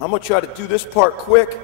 I'm going to try to do this part quick.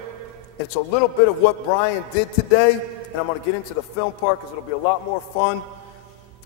It's a little bit of what Brian did today, and I'm going to get into the film part because it'll be a lot more fun.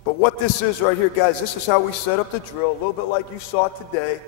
But what this is right here, guys, this is how we set up the drill, a little bit like you saw today.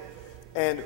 And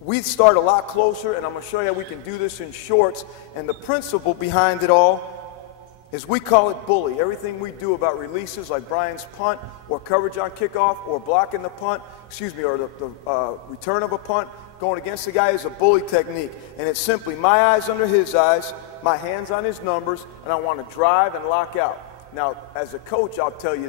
we start a lot closer, and I'm going to show you how we can do this in shorts. And the principle behind it all is we call it bully. Everything we do about releases, like Brian's punt, or coverage on kickoff, or blocking the punt, or the return of a punt, going against the guy, is a bully technique. And it's simply my eyes under his eyes, my hands on his numbers, and I want to drive and lock out. Now, as a coach, I'll tell you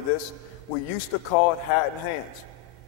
this, we used to call it hat and hands.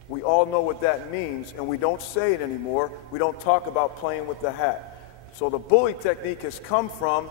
We all know what that means, and we don't say it anymore. We don't talk about playing with the hat. So the bully technique has come from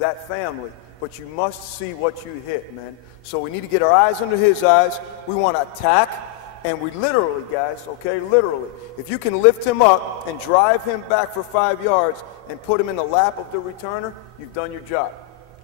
that family, but you must see what you hit, man. So we need to get our eyes under his eyes. We want to attack, and we literally, guys, okay, literally, if you can lift him up and drive him back for 5 yards and put him in the lap of the returner, you've done your job.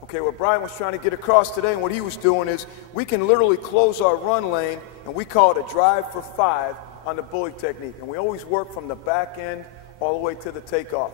Okay, what Brian was trying to get across today and what he was doing is we can literally close our run lane, and we call it a drive for 5 on the bully technique. And we always work from the back end all the way to the takeoff.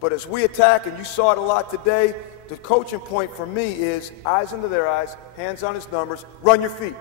But as we attack, and you saw it a lot today, the coaching point for me is eyes under their eyes, hands on his numbers, run your feet.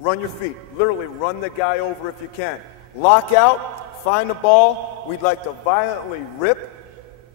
Run your feet. Literally run the guy over if you can. Lock out, find the ball. We'd like to violently rip,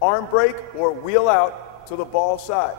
arm break, or wheel out to the ball side.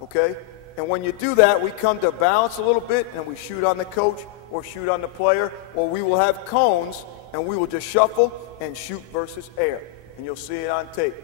Okay? And when you do that, we come to balance a little bit, and we shoot on the coach or shoot on the player, or we will have cones, and we will just shuffle and shoot versus air. And you'll see it on tape.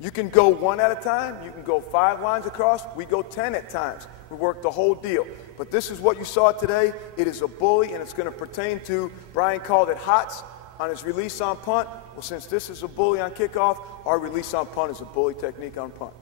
You can go 1 at a time. You can go 5 lines across. We go 10 at times. We work the whole deal. But this is what you saw today. It is a bully, and it's going to pertain to, Brian called it hots on his release on punt. Well, since this is a bully on kickoff, our release on punt is a bully technique on punt.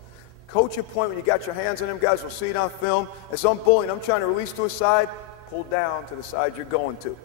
Coaching point, when you got your hands on him, guys, we'll see it on film. As I'm bullying, I'm trying to release to a side, pull down to the side you're going to.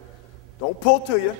Don't pull to you,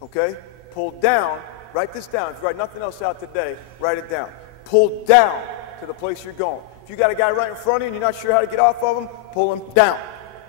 okay? Pull down. Write this down. If you write nothing else out today, write it down. Pull down to the place you're going. If you got a guy right in front of you and you're not sure how to get off of him, pull him down.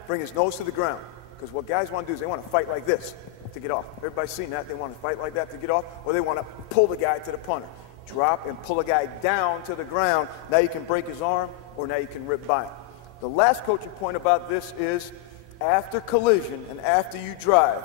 Bring his nose to the ground. Because what guys want to do is they want to fight like this to get off. Everybody's seen that. They want to fight like that to get off, or they want to pull the guy to the punter. Drop and pull a guy down to the ground. Now you can break his arm, or now you can rip by him. The last coaching point about this is after collision and after you drive,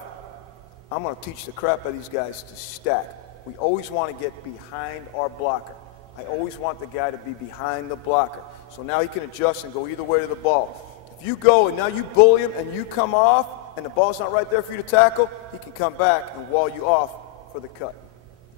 I'm going to teach the crap out of these guys to stack. We always want to get behind our blocker. I always want the guy to be behind the blocker. So now he can adjust and go either way to the ball. If you go and now you bully him and you come off and the ball's not right there for you to tackle, he can come back and wall you off for the cut.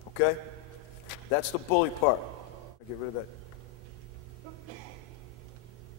Okay? That's the bully part. Get rid of that.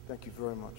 Thank you very much.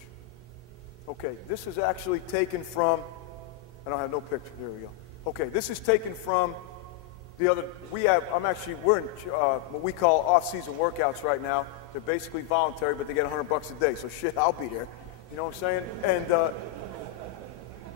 Okay, this is actually taken from, I don't have no picture. There we go. Okay, this is taken from the other, we're in what we call off-season workouts right now. They're basically voluntary, but they get $100 a day. So shit, I'll be there. You know what I'm saying? And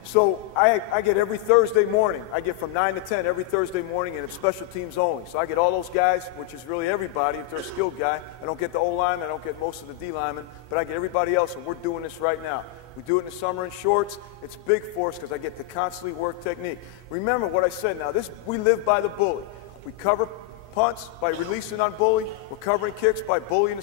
so I get every Thursday morning. I get from 9 to 10 every Thursday morning, and it's special teams only. So I get all those guys, which is really everybody if they're a skilled guy. I don't get the O-lineman, I don't get most of the D-linemen, but I get everybody else, and we're doing this right now. We do it in the summer in shorts. It's big for us because I get to constantly work technique. Remember what I said now. We live by the bully. We cover punts by releasing on bully. We're covering kicks by bullying the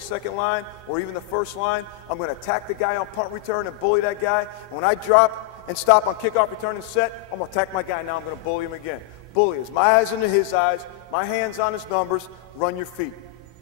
second line or even the first line. I'm going to attack the guy on punt return and bully that guy. And when I drop and stop on kickoff return and set, I'm going to attack my guy. Now I'm going to bully him again. Bully is my eyes into his eyes, my hands on his numbers, run your feet.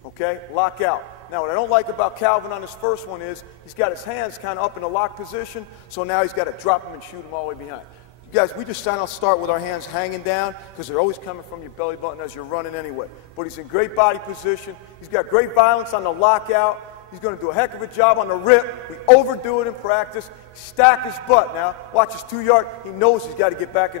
Okay? Lock out. Now, what I don't like about Calvin on his first one is he's got his hands kind of up in a lock position, so now he's got to drop them and shoot them all the way behind. You guys, we just start with our hands hanging down because they're always coming from your belly button as you're running anyway. But he's in great body position. He's got great violence on the lockout. He's going to do a heck of a job on the rip. We overdo it in practice. Stack his butt now. Watch his 2-yard. He knows he's got to get back in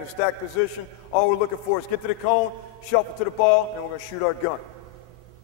a stack position. All we're looking for is get to the cone, shuffle to the ball, and we're going to shoot our gun.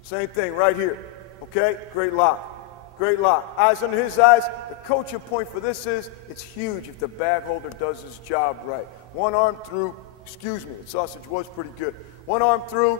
Same thing right here. Okay? Great lock. Great lock. Eyes under his eyes. The coaching point for this is it's huge if the bag holder does his job right. One arm through. Excuse me. The sausage was pretty good. One arm through.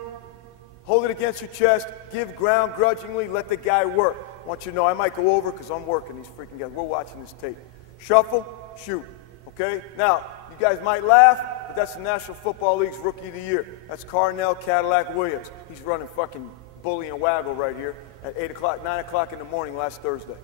Hold it against your chest. Give ground grudgingly. Let the guy work. I want you to know I might go over because I'm working these freaking guys. We're watching this tape. Shuffle. Shoot. Okay? Now, you guys might laugh. but that's the National Football League's Rookie of the Year. That's Carnell Cadillac Williams. He's running fucking bully and waggle right here at 8 o'clock, 9 o'clock in the morning last Thursday.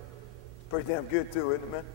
Pretty damn good too, isn't it, man?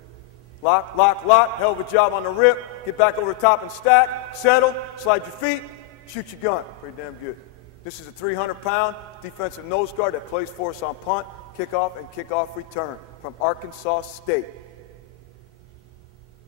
Lock, lock, lock. Hell of a job on the rip. Get back over the top and stack. Settle. Slide your feet. Shoot your gun. Pretty damn good. This is a 300-pound defensive nose guard that plays for us on punt, kickoff, and kickoff return from Arkansas State.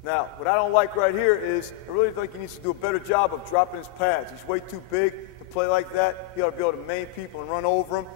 Now, what I don't like right here is I really think he needs to do a better job of dropping his pads. He's way too big to play like that. He ought to be able to maim people and run over them.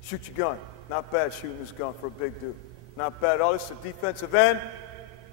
Shoot your gun. Not bad shooting this gun for a big dude. Not bad at all. This is a defensive end.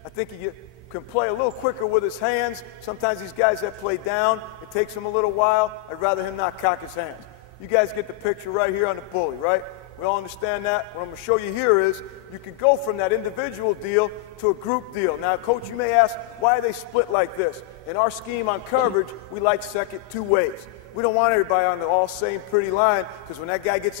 I think he can play a little quicker with his hands. Sometimes these guys that play down, it takes him a little while. I'd rather him not cock his hands. You guys get the picture right here on the bully, right? We all understand that. What I'm going to show you here is you can go from that individual deal to a group deal. Now, Coach, you may ask, why are they split like this? In our scheme on coverage, we like second two ways. We don't want everybody on the all same pretty line because when that guy gets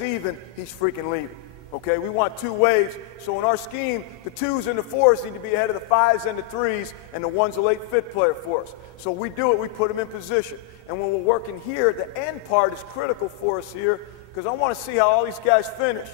even, he's freaking leaving. Okay, we want two waves. So in our scheme, the 2s and the 4s need to be ahead of the 5s and the 3s, and the 1's a late fit player for us. So we do it, we put them in position. And when we're working here, the end part is critical for us here because I want to see how all these guys finish.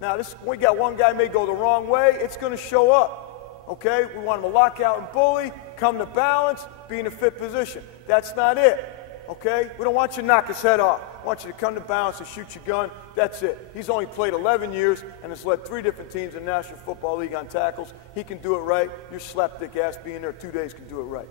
Now, we got one guy may go the wrong way, it's going to show up. Okay, we want him to lock out and bully, come to balance, be in a fit position. That's not it. Okay, we don't want you to knock his head off. I want you to come to balance and shoot your gun. That's it. He's only played 11 years and has led 3 different teams in the National Football League on tackles. He can do it right. Your slapdick ass being there 2 days can do it right.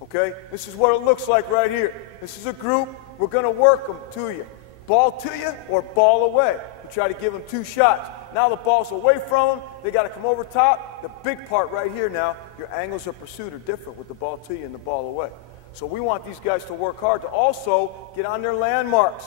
Okay? This is what it looks like right here. This is a group. We're going to work them to you. Ball to you or ball away. We try to give them 2 shots. Now the ball's away from them. They got to come over top. The big part right here now, your angles of pursuit are different with the ball to you and the ball away. So we want these guys to work hard to also get on their landmarks.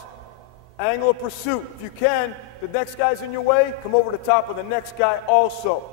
Angle of pursuit. If you can, the next guy's in your way, come over the top of the next guy also.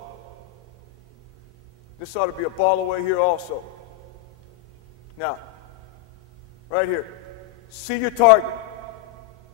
This ought to be a ball away here also. Now, right here. See your target.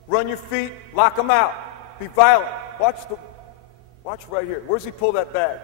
Run your feet, lock them out. Be violent. Watch right here. Where's he pull that bag?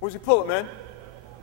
Where's he pull it, man?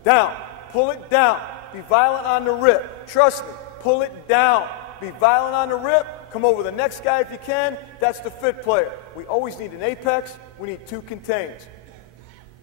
Down. Pull it down. Be violent on the rip. Trust me. Pull it down. Be violent on the rip. Come over the next guy if you can. That's the fit player. We always need an apex. We need 2 contains.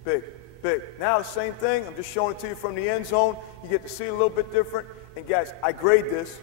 Big, big. Now the same thing. I'm just showing it to you from the end zone. You get to see it a little bit different. And guys, I grade this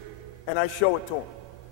and I show it to them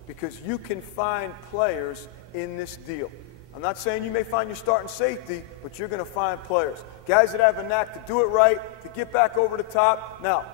because you can find players in this deal. I'm not saying you may find your starting safety, but you're going to find players. Guys that have a knack to do it right, to get back over the top. Now,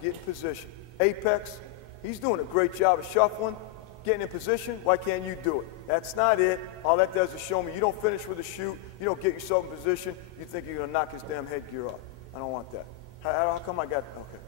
get in position. Apex, he's doing a great job of shuffling, getting in position. Why can't you do it? That's not it. All that does is show me you don't finish with a shoot, you don't get yourself in position, you think you're going to knock his damn headgear off. I don't want that. How come I got, okay.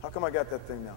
How come I got that thing now?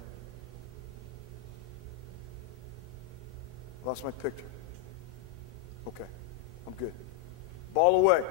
Lost my picture. Okay, I'm good. Ball away.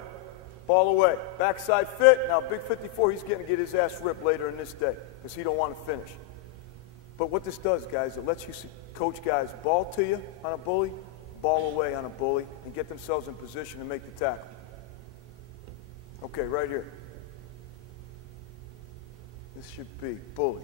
Ball away. Backside fit. Now, Big 54, he's getting to get his ass ripped later in this day because he don't want to finish. But what this does, guys, it lets you coach guys ball to you on a bully, ball away on a bully, and get themselves in position to make the tackle. Okay, right here. This should be bully.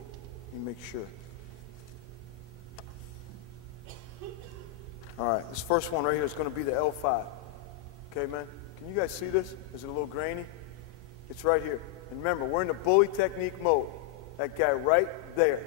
Let me make sure. All right, this first one right here is going to be the L5. Okay, man? Can you guys see this? Is it a little grainy? It's right here. And remember, we're in the bully technique mode. That guy right there.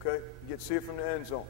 Okay? You get to see it from the end zone.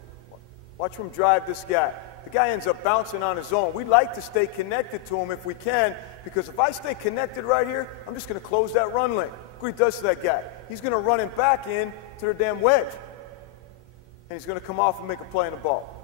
Watch him drive this guy. The guy ends up bouncing on his own. We'd like to stay connected to him if we can, because if I stay connected right here, I'm just going to close that run lane. Look what he does to that guy. He's going to run him back in to their damn wedge. And he's going to come off and make a play on the ball.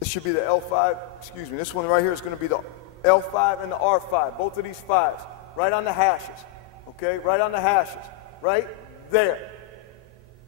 This should be the L5, excuse me, this one right here is going to be the L5 and the R5, both of these 5s, right on the hashes, okay, right on the hashes, right there,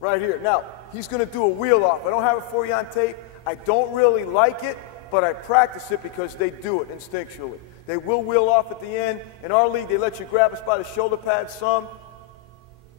right here. Now, he's going to do a wheel off. I don't have it for you on tape. I don't really like it, but I practice it because they do it instinctually. They will wheel off at the end. In our league, they let you grab us by the shoulder pad some.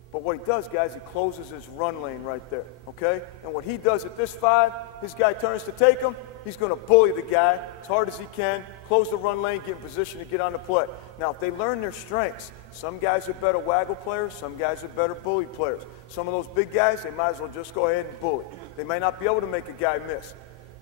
But what he does, guys, he closes his run lane right there, okay? And what he does at this 5, this guy turns to take him, he's going to bully the guy as hard as he can, close the run lane, get in position to get on the play. Now, if they learn their strengths, some guys are better waggle players, some guys are better bully players. Some of those big guys, they might as well just go ahead and bully. They may not be able to make a guy miss.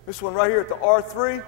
This one right here at the R3,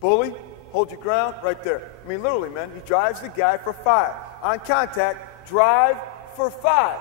bully, hold your ground right there. I mean, literally, man, he drives the guy for 5. On contact, drive for 5.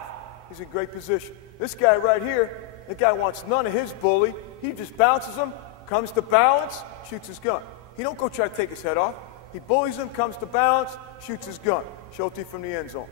He's in great position. This guy right here, the guy wants none of his bully. He just bounces him, comes to balance, shoots his gun. He don't go try to take his head off. He bullies him, comes to balance, shoots his gun. Shote from the end zone.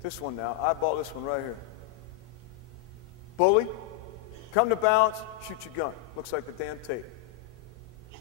This one now, eyeball this one right here. Bully, come to balance, shoot your gun. Looks like the damn tape.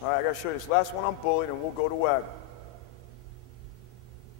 All right, I got to show you this last one on bully, and we'll go to waggle.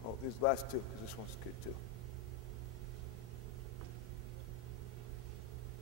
Oh, these last two, because this one's good too.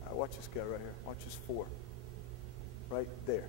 All right, watch this guy right here. Watch this 4. Right there.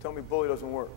Tell me bully doesn't work.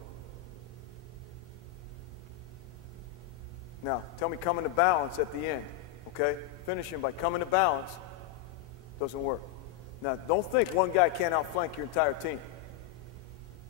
Now, tell me coming to balance at the end, okay? Finishing by coming to balance doesn't work. Now, don't think one guy can't outflank your entire team,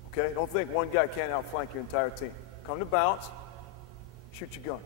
okay? Don't think one guy can't outflank your entire team. Come to balance, shoot your gun.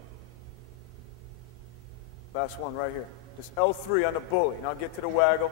Last one right here. This L3 on the bully. Now I'll get to the waggle.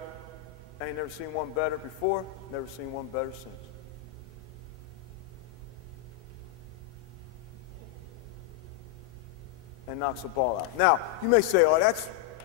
I ain't never seen one better before, never seen one better since. And knocks the ball out. Now, you may say, oh,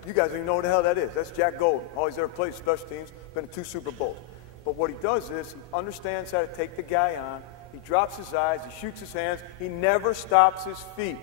you guys don't even know what the hell that is. That's Jack Golden. All he's ever played special teams, been in 2 Super Bowls. But what he does is he understands how to take the guy on. He drops his eyes, he shoots his hands. He never stops his feet.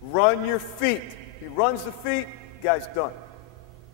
Run your feet. He runs the feet, guy's done.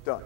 Done.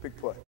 Big play.